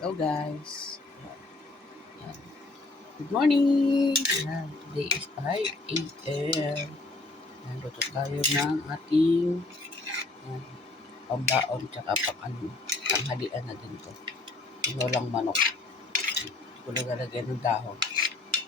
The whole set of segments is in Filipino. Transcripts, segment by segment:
Hello guys. Yan. Good morning. Yan. Today is 5 a.m. Nandito tayo ng ating yan, pambaon tsaka tanghalian na din to. Tinolang manok. Hindi ko nagalagyan ng dahon.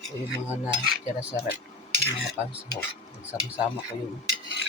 So yung mga natira sa rep, yung mga pansahog. Nagsama-sama ko yung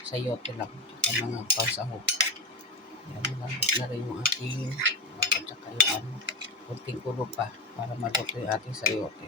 sayote lang tsaka mga pansahog. Yan, malambot na rin yung ating at tsaka yung kunting kulo pa para maluto yung ating sayote.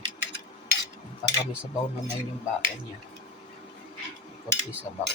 Para may sabaw naman yung baon niya. May kunti sabaw.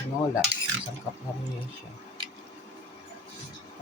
Tinola, isang cup na rin yun siya.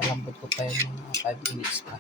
Palambot ko pa yung mga 5 minutes pa.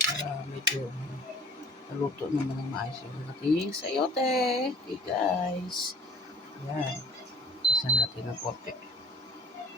Para medyo naluto naman ng maayos yung ating sayote. Okay guys. Yan. Isa natin ng konti.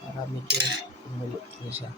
Para medyo umulo na siya.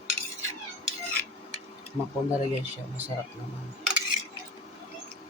Mako na rin yan siya. Masarap naman.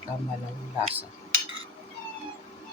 Tama lang yung lasa.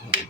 Yan.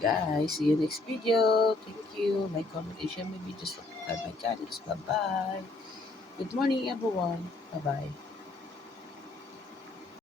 Guys, see you next video. Thank you. Like, comment, and share my videos. Subscribe my channels. Bye-bye. Good morning, everyone. Bye-bye.